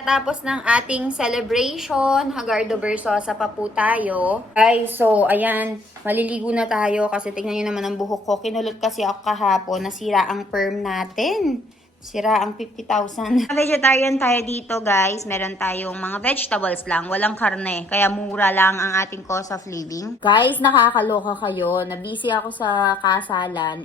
Tapos ng ating celebration, Hagardo Versosa pa po tayo. Guys, so ayan, maliligo na tayo kasi tingnan nyo naman ang buhok ko. Kinulot kasi ako kahapon, nasira ang perm natin. Sira ang 50,000. Vegetarian tayo dito guys, meron tayong mga vegetables lang, walang karne. Kaya mura lang ang ating cost of living. Guys, nakakaloka kayo. Nabusy ako sa kasalan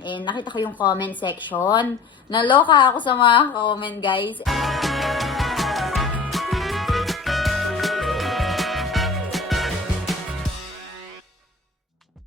and nakita ko yung comment section. Naloka ako sa mga comment guys.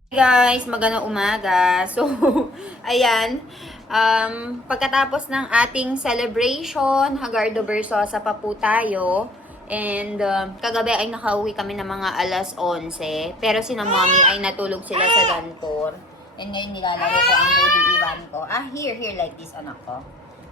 Guys, magandang umaga. So, ayan, pagkatapos ng ating celebration, Hagardo Versosa pa po tayo. And kagabi ay nakauwi kami ng mga alas 11. Pero si mommy ay natulog sila sa gantor. And ngayon nilalaro ko ang baby Ivan ko. Here, like this, anak ko.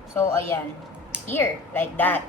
So, ayan. Here, like that.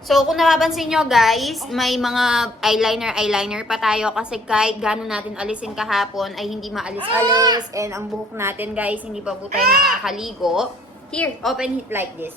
So, kung napapansin nyo guys, may mga eyeliner pa tayo kasi kahit gano'n natin alisin kahapon ay hindi maalis-alis. And ang buhok natin guys, hindi pa po tayo nakakaligo. Here, open it like this.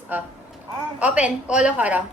Open, kolo kara.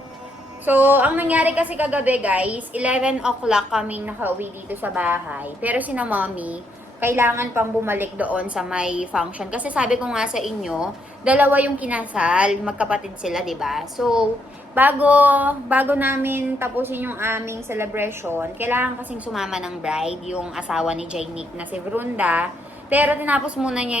So, ang nangyari kasi kagabi guys, 11 o'clock kaming nakauwi dito sa bahay. Pero si mommy, kailangan pang bumalik doon sa may function. Kasi sabi ko nga sa inyo, dalawa yung kinasal, magkapatid sila, 'di ba? So, bago namin tapusin yung aming celebration, kailangan kasing sumama ng bride, yung asawa ni Jaynick na si Brunda. Pero tinapos muna niya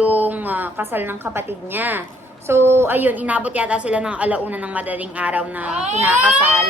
yung kasal ng kapatid niya. So, ayun, inabot yata sila ng alauna ng madaling araw na kinakasal.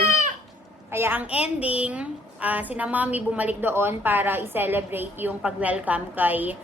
Kaya ang ending, sina mommy bumalik doon para i-celebrate yung pag-welcome kay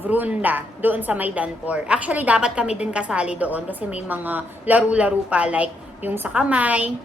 Brunda doon sa may Danpor. Actually, dapat kami din kasali doon kasi may mga laro-laro pa like yung sa kamay,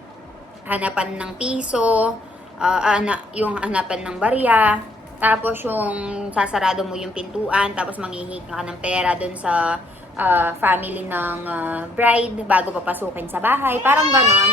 hanapan ng piso, yung hanapan ng barya, tapos yung sasarado mo yung pintuan, tapos manghihingi ka ng pera doon sa family ng bride bago papasukin sa bahay. Parang ganon.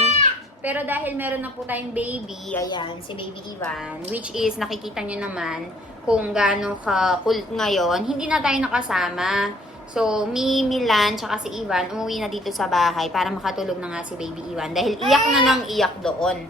Pero dahil meron na po tayong baby, ayan, si baby Ivan, which is nakikita nyo naman kung gaano ka-cool ngayon, hindi na tayo nakasama. So, Milan, tsaka si Ivan, umuwi na dito sa bahay para makatulog na nga si baby Ivan. Dahil iyak na nang iyak doon.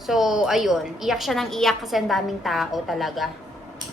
So, ayun, iyak siya nang iyak kasi ang daming tao talaga.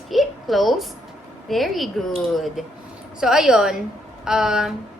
Okay, close. Very good. So, ayun,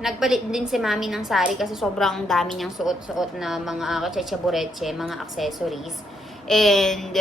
nagpalit din si mami ng sari kasi sobrang dami niyang suot-suot na mga kacheche-bureche, mga accessories. And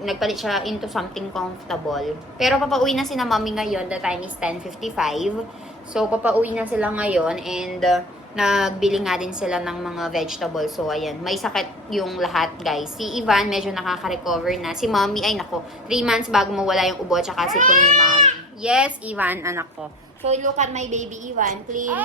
nagpalit siya into something comfortable. Pero papauwi na si na mami ngayon. The time is 10:55. So papauwi na sila ngayon and nagbili nga din sila ng mga vegetables. So ayan, may sakit yung lahat guys. Si Ivan medyo nakaka-recover na. Si mami ay nako, 3 months bago mawala yung ubo tsaka sipon ni mami. Yes, Ivan, anak ko. So, look at my baby Ivan. Clean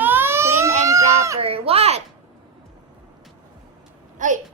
and proper. What? Ay.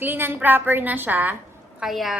Clean and proper na siya. Kaya,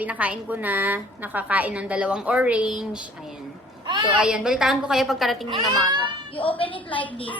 pinakain ko na. Nakakain ng 2 orange. Ayan. So, ayan. Balitaan ko kaya pagkarating ni naman. You open it like this.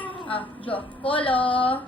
Jo. Polo.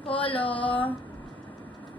Polo.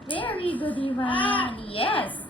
Very good, Ivan. Yes.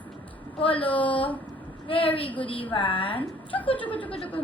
Polo. Very good, Ivan. Chuku, chuku, chuku, chuku.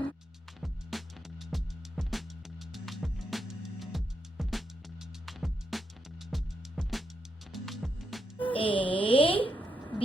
A, B,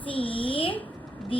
C, D.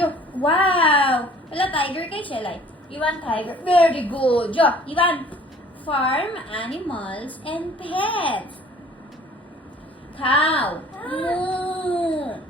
Jo. Wow! Wala tiger kay Shelay. Ivan tiger. Very good. Jo. Ivan. Farm, animals, and pets. Cow. Moo.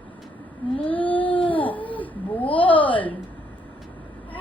Moo. Bull.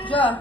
Jo.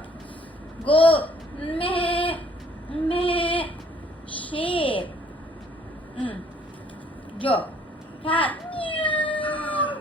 Goat. Meh. Meh. Sheep. Jo. Cat. Meow.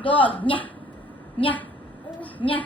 Dog. Nya. Nya. Nya.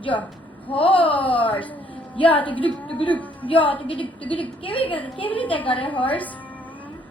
Jo. Horse. Yeah, tigidug, tigidug. Yeah, tigidug, tigidug. Kevin take a horse.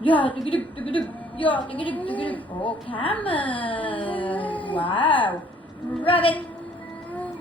Yeah, tigidug, tigidug. Yeah, tigidug, tigidug. Oh, camel. Wow. Rabbit.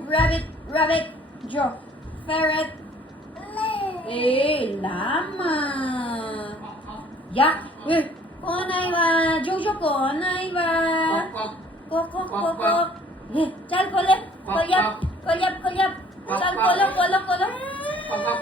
Rabbit, rabbit. Jo. Ferret. Llama. Yeah. Konaiwa, Jojo konaiwa. Kok, kok, kok, kok. Chal kolep, kolyap, kolyap, kolyap. Chal kolop, kolop, kolop.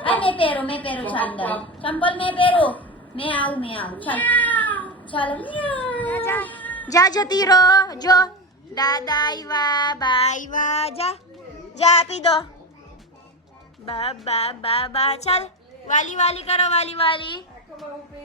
Ay, may pero, sandal. Champol, may pero. Meow, meow. Chal. Chalo. Ja tiro. Jo. Daday wa. Bye wa. Ja pido. Ba. Chal. वाली करो वाली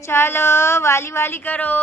चलो वाली करो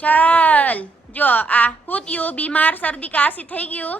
चल जो आ હું થયું બીમાર શરદી કાશી થઈ ગયું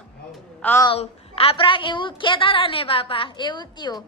આપણા એવું કહેતા હતા ને બાપા એવું થયું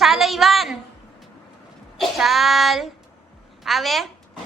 ચાલો ઈવાન ચાલ આવે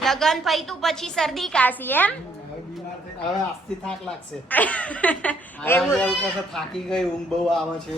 લગન પૈતું પછી શરદી કાશી એમ હવે આજથી થાક લાગશે થાકી ગઈ ઊંઘ બહુ આવે છે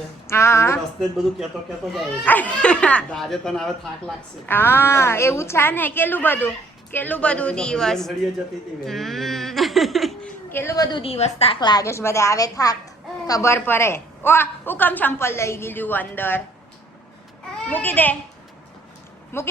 રસ્તે જ બધું કેતો જાય છે આજે તને હવે થાક લાગશે એવું છે ને કેટલું બધું દિવસ કેટલું બધું દિવસ થાક લાગે છે બધા આવે થાક ખબર પડે ઓ હું કમ ચંપલ લઈ લીધું અંદર મૂકી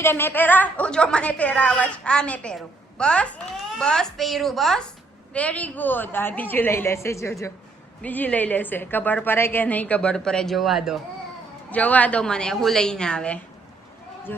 દે મેં પહેરા જો મને પહેરાવે છે આ મેં પહેરું બસ પહેરું બસ વેરી ગુડ આ બીજું લઈ લેશે જોજો બીજી લઈ લેશે ખબર પડે કે નહીં ખબર પડે જોવા દો મને હું લઈને આવે જો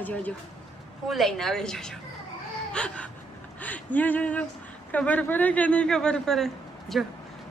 હું લઈને આવે જોજો જો ખબર પડે કે નહીં ખબર પડે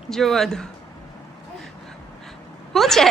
jowa do. Huche!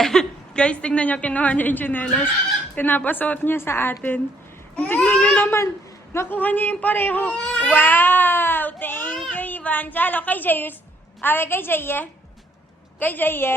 Guys, tingnan nyo, kinuha niya yung tsinelas. Pinapasuot niya sa atin. Tingnan nyo naman. Nakuha niya yung pareho. Wow! Thank you, Ivan. Chalo, kay Jayus. Ave, kay Jaye. Kay Jaye.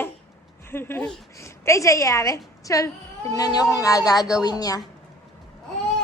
Kay Jaye, ave. Chal. Tingnan nyo kung gagawin niya.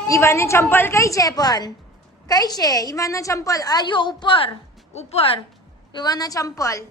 Ivan na champal kay Chepon. Kay Che, Ivan na champal. Ayo, upar. Upar. Ivan na champal.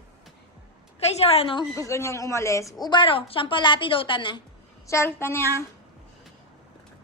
Kay ano, gusto niyang umalis. Ubaro, champal lapi daw tane. Chal, tane ha.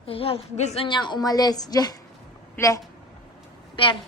Chal, gusto niyang umalis. Je. Le. Per.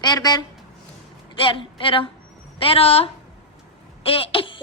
Pero.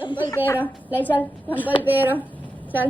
Champal pero. Lai, chal. Champal pero. Chal.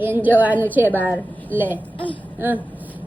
Ayan, ano, Chebar. Le.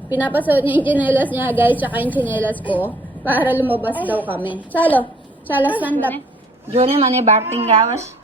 Pinapasuot niya yung tsinelas niya, guys, tsaka yung tsinelas ko para lumabas daw kami. Chalo, stand up. Diyo naman barting gawas.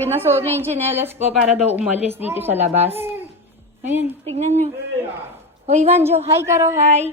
Pinasuot niya yung tsinelas ko para daw umalis dito sa labas. Ayan, tignan niyo. Hoy, Vanjo, hi karo, hi.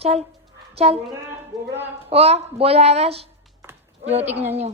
Chal. Oh, bolawas. Yo, tignan niyo.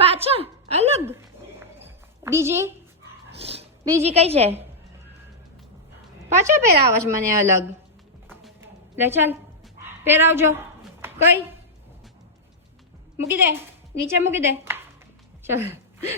Pacha, alag. બીજી કઈ છે પાછા પહેરાવશ મને અલગ લે ચાલ પહેરાવજો કઈ મૂકી દે નીચે મૂકી દે ચાલ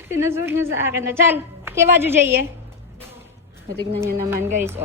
pinasuot niya sa akin na ચાલ કે બાજુ જઈએ tignan niyo naman guys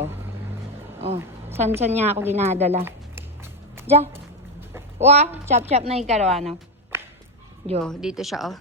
saan niya ako dinadala ja chap na ikaro ano yo dito siya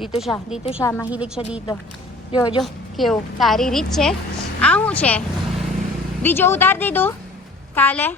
dito siya. Mahilig siya dito. Jo, क्यों? तारी रीत છે? આવું છે? બીજો ઉતાર દે દો. કાલે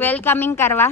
વેલકમિંગ કરવા.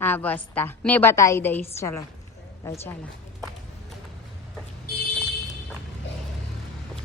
હા બસ તા. મેં બતાવી દઈશ. ચલો. ચાલો.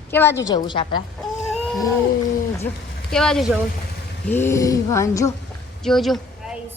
કે બાજુ જવું છે આપણે? કે બાજુ જવું? વાંજો. જો.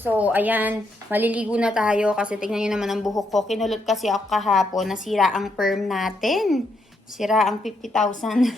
So, ayan, maliligo na tayo kasi tingnan nyo naman ang buhok ko. Kinulot kasi ako kahapon, nasira ang perm natin. Sira ang 50,000.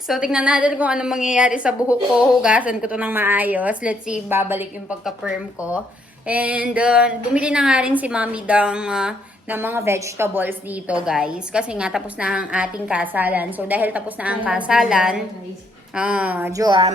So, tingnan natin kung ano mangyayari sa buhok ko. Hugasan ko to ng maayos. Let's see, babalik yung pagka-perm ko. And, bumili na nga rin si Mami ng mga vegetables dito, guys. Kasi nga, tapos na ang ating kasalan. So, dahil tapos na ang kasalan,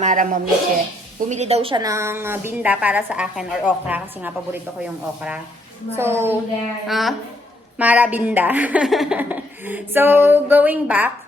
Mara Momiche. Bumili daw siya ng binda para sa akin or okra kasi nga paborito ko yung okra. So, Mara binda. So, going back,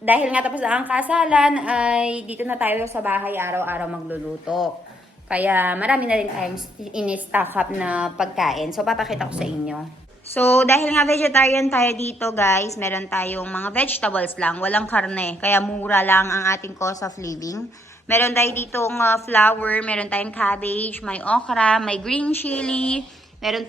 dahil nga tapos na ang kasalan, ay dito na tayo sa bahay araw-araw magluluto. Kaya marami na rin tayong in-stock up na pagkain. So, papakita ko sa inyo. So, dahil nga vegetarian tayo dito, guys, meron tayong mga vegetables lang, walang karne. Kaya mura lang ang ating cost of living. Meron tayo ditong flour, meron tayong cabbage, may okra, may green chili, meron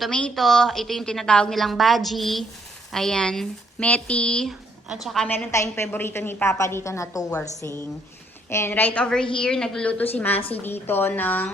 tomato, ito yung tinatawag nilang baji, ayan, meti, at saka meron tayong favorito ni Papa dito na tuwarsing. And right over here, nagluluto si Masi dito ng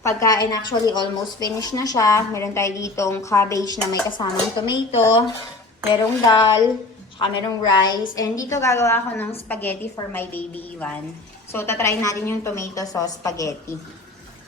pagkain. Actually, almost finished na siya. Meron tayo ditong cabbage na may kasamang tomato. Merong dal. Tsaka merong rice. And dito gagawa ako ng spaghetti for my baby Iwan. So, tatry natin yung tomato sauce spaghetti.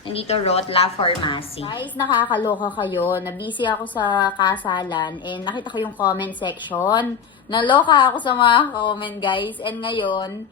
Nandito rotla formasi. Guys, nakakaloka kayo. Nabusy ako sa kasalan and nakita ko yung comment section. Naloka ako sa mga comment, guys. And ngayon,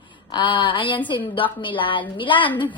ayan si Doc Milan. Milan!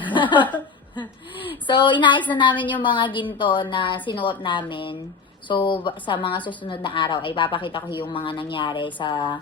So, inayos na namin yung mga ginto na sinuot namin. So, sa mga susunod na araw ay papakita ko yung mga nangyari sa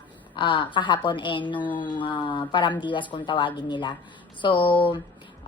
kahapon and nung paramdiwas kung tawagin nila. So,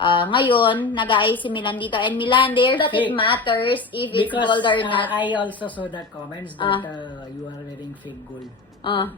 ngayon, nag-aayos si Milan dito. And Milan, there that it matters if it's gold or not. I also saw the comments that you are wearing fake gold.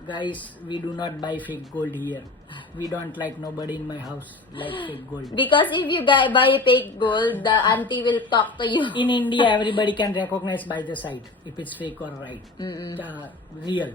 Guys, we do not buy fake gold here. We don't like nobody in my house like fake gold. Because if you buy fake gold, the auntie will talk to you. In India, everybody can recognize by the sight if it's fake or right. Real.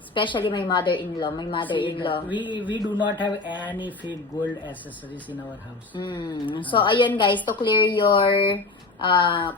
Especially my mother-in-law. My mother-in-law. We do not have any fake gold accessories in our house. So, ayun guys, to clear your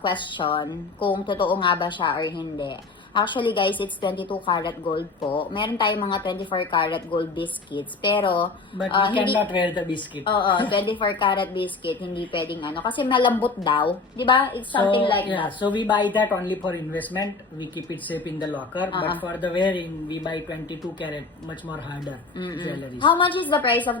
question, kung totoo nga ba siya or hindi. Actually guys, it's 22 karat gold po. Meron tayong mga 24 karat gold biscuits. Pero, But we cannot wear the biscuit. Oo, 24 karat biscuit, hindi pwedeng kasi malambot daw. Di ba? It's something like that. So we buy that only for investment. We keep it safe in the locker. But for the wearing, we buy 22 karat, much more harder jewelry. How much is the price of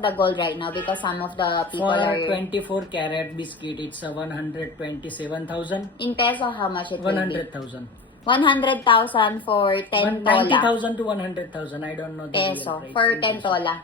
the gold right now? Because some of the people For are... 24 karat biscuit, it's 127,000. In peso, how much it will be? 100,000. 100,000 for 10 tola. 90,000 to 100,000. I don't know the Peso. real price. For 10 tola.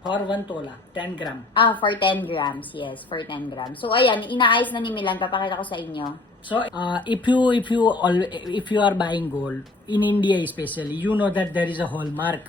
For 1 tola, 10 gram. For 10 grams. Yes, for 10 grams. So, ayan, inaayos na ni Milan. Papakita ko sa inyo. So, if you are buying gold in India especially, you know that there is a hallmark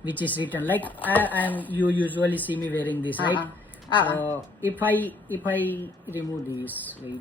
which is written. Like you usually see me wearing this, right? So if I remove this, wait.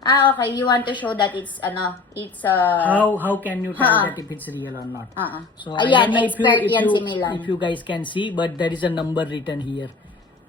Okay. You want to show that it's How can you tell that if it's real or not? So Ayan, I don't know expert yan si Milan. if you guys can see, but there is a number written here.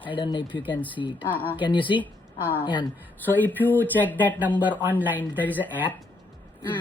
I don't know if you can see it. Can you see? And so if you check that number online, there is an app,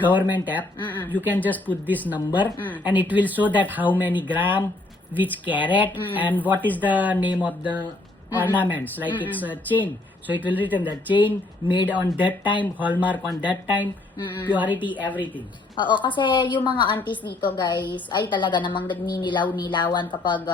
government app. You can just put this number and it will show that how many gram, which carat, and what is the name of the ornaments. Like it's a chain. So it will written that chain made on that time, hallmark on that time, purity, everything. Oo, kasi yung mga aunties dito, guys, ay talaga namang nagninilaw-nilawan kapag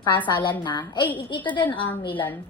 kasalan na. Ito din, Milan.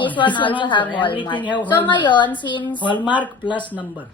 This one also have everything hallmark. have So hallmark. ngayon, since... Hallmark plus number.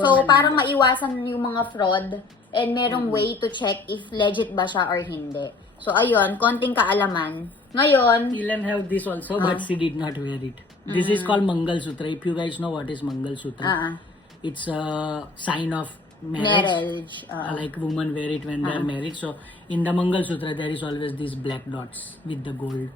So, parang maiwasan yung mga fraud and merong way to check if legit ba siya or hindi. So, ayun, konting kaalaman. Ngayon... Ilan have this also, but she did not wear it. This is called Mangal Sutra. If you guys know what is Mangal Sutra, it's a sign of marriage. Like women wear it when they are married. So in the Mangal Sutra, there is always these black dots with the gold.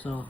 So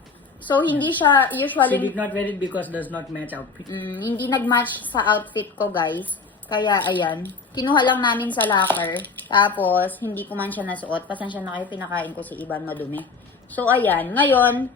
hindi siya usually... she did not wear it because does not match outfit. Hindi nag-match sa outfit ko, guys. Kaya, ayan. Kinuha lang namin sa locker. Tapos, hindi ko man siya nasuot. Pasensya na kayo, pinakain ko si Ivan madumi. So, ayan. Ngayon,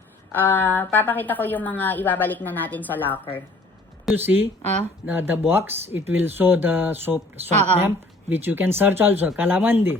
papakita ko yung mga ibabalik na natin sa locker. You see the box, it will show the shop name, which you can search also. Kalamandi,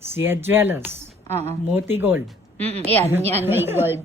Siet Jewelers, Moti Gold. Yan, may gold.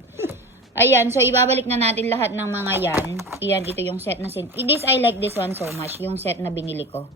Ayan, so ibabalik na natin lahat ng mga yan. Iyan, ito yung set na I like this one so much, yung set na binili ko.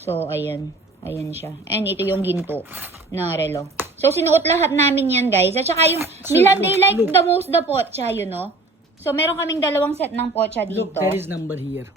So, ayan. Ayan siya. And ito yung ginto na relo. So, sinuot lahat namin yan, guys. At saka yung, Milan, they like the most the pocha, you know. So, meron kaming dalawang set ng pocha dito. Look, there is number here.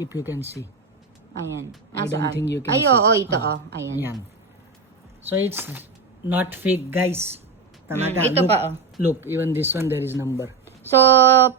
If you can see. Ayan. I don't think you can see. Ito, Ayan. Yan. So, it's not fake, guys. Talaga. Ito look, pa, Look, even this one, there is number. So,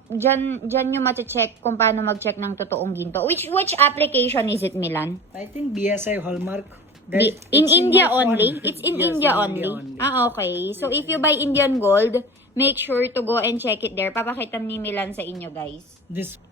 dyan nyo check kung paano mag-check ng totoong ginto. Which application is it, Milan? I think BSI Hallmark. In India only? It's in India only? Okay. So, if you buy Indian gold, make sure to go and check it there. Papakita ni Milan sa inyo, guys.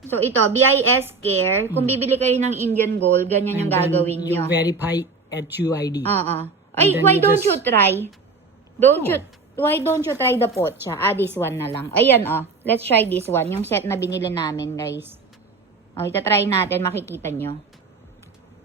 So, ito, BIS Care. Kung bibili kayo ng Indian gold, ganyan yung gagawin nyo. You verify HUID. Ay, why don't you try? Why don't you try the pocha? This one na lang. Ayan, Let's try this one. Yung set na binili namin, guys. O, itatry natin, makikita nyo.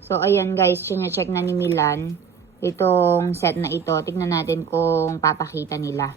So, ayan guys, check na ni Milan itong set na ito. Tignan natin kung papakita nila.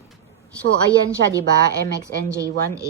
So, ayan siya, di ba? MXNJ18.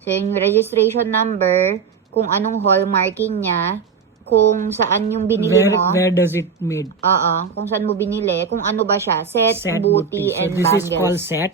So, yung registration number, kung anong hallmarking niya, kung saan yung binili mo. Where does it made? Oo, kung saan mo binili, kung ano ba siya, set, Set booty, So and this bangles. is called set.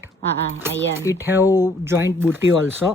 Ayan. It have joint booty also.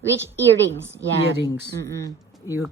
Which earrings? Yan. Earrings. Mm-mm. You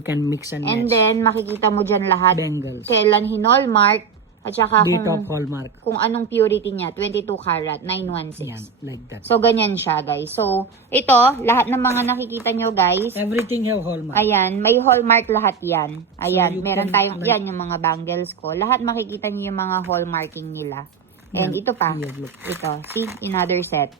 can mix and And match. then, makikita mo dyan lahat. Bangles. Kailan hinallmark, at saka Date of kung, hallmark. kung anong purity niya, 22 karat, 916. Yan, like that. So, ganyan siya, guys. So, ito, lahat ng mga nakikita nyo, guys, Everything have hallmark. ayan, may hallmark lahat yan. Ayan, So, you meron can, tayong, like- yan yung mga bangles ko. Lahat makikita nyo yung mga hallmarking nila. And Yan. ito pa, Here, look. ito, see, another set.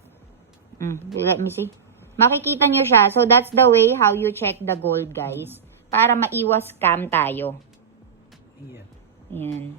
Let me see. Makikita nyo siya. So, that's the way how you check the gold, guys. Para maiwas scam tayo. Here. Ayan.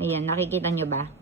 Ayan, nakikita nyo ba?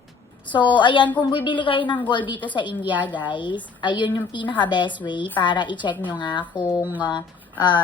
So, ayan, kung bibili kayo ng gold dito sa India, guys, ayun yung pinaka-best way para i-check nyo nga kung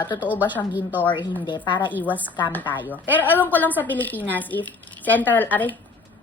totoo ba siyang ginto or hindi para iwas scam tayo. Pero ewan ko lang sa Pilipinas if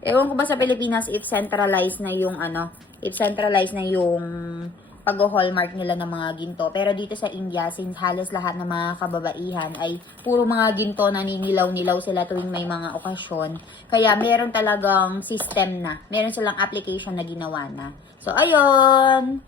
ewan ko ba sa Pilipinas if centralized na yung pag-hallmark nila ng mga ginto. Pero dito sa India, since halos lahat ng mga kababaihan ay puro mga ginto na ninilaw-nilaw sila tuwing may mga okasyon. Kaya meron talagang system na. Meron silang application na ginawa na. So, ayun.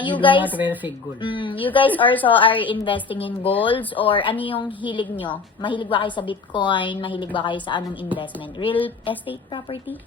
You do guys, not wear fake gold. you guys also are investing in golds or ano yung hilig nyo? Mahilig ba kayo sa Bitcoin? Mahilig ba kayo sa anong investment? Real estate property?